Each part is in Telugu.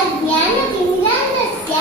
अज्ञानतिमिरान्धस्य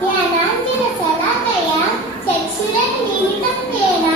ज्ञानाञ्जनशलाकया चक्षुरुन्मीलितं येन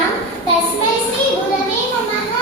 तस्मै श्रीगुरवे नमः।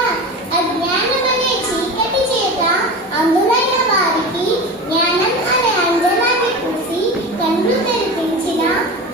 అజ్ఞానమనే చీకటి చేత అందులైన వారికి జ్ఞానం అనే అంజనాన్ని పూసి కన్ను తెరిపించిన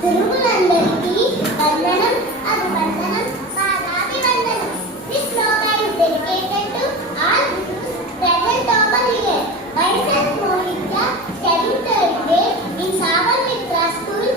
గురువులందరికీ వందనం అభివందనం పాదాభివందనం. This sloka is dedicated to all gurus present over here. Myself Monica, studying third grade in Savalmitra School,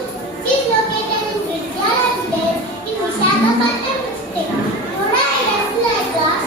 which is located in Vidyala village in Visakhapatnam district. Today I wrestle a class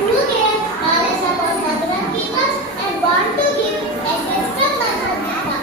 who gave knowledge about Bhagavad Gita and want to give a test from Bhagavad Gita.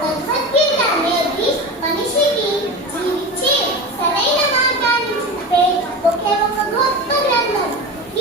Bhagavad Gita అనేది మనిషికి జీవించే సరైన మార్గాన్ని చూపే ఒకే ఒక గొప్ప గ్రంథం.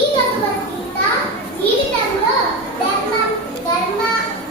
ఈ భగవద్ గీత జీవితంలో ధర్మం, కర్మ,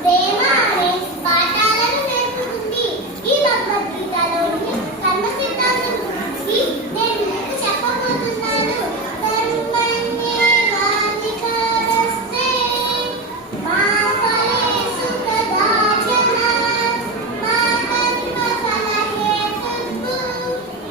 ప్రేమ అనే పాఠాలను నేర్పుతుంది. ఈ భగవద్గీతలోని కర్మ సిద్ధాంతం గురించి నేను మీకు చెప్పబోతున్నాను. కర్మణ్యేవాధికారస్తే మా ఫలేషు కదాచన మా కర్మఫలహేతుర్భుః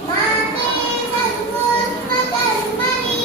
మా తే సర్వోత్తమకర్మణి.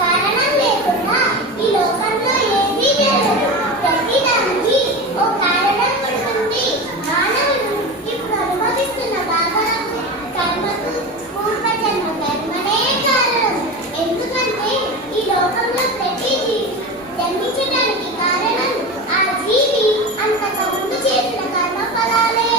కారణం లేకుండా ఈ లోకంలో ఏదీ జరగదు. ప్రతిదానికి ఓ కారణం ఉంటుంది. మానవులు ఇప్పుడు అనుభవిస్తున్న బాధలకు, కర్మకు పూర్వజన్మ కర్మనే కారణం. ఎందుకంటే ఈ లోకంలో ప్రతి జీవి జన్మించడానికి కారణం ఆ జీవి అంతకు ముందు చేసిన కర్మ ఫలాలే.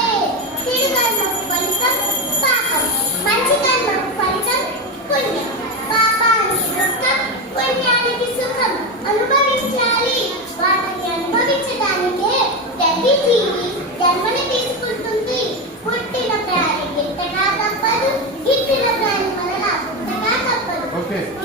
చెడు కర్మకు ఫలితం పాపం, మంచి కర్మకు ఫలితం పుణ్యం. పాపానికి దుఃఖం, పుణ్యానికి సుఖం అనుభవించాలి. వాటిని అనుభవించడానికే ప్రతి జీవి జన్మని తీసుకుంటుంది. పుట్టిన ప్రాణి గిట్టగా తప్పదు, గిట్టిన ప్రాణి వలన పుట్టగా తప్పదు.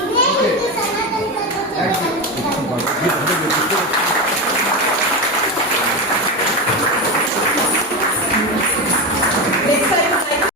ఇదే హిందూ సనాతన ధర్మ.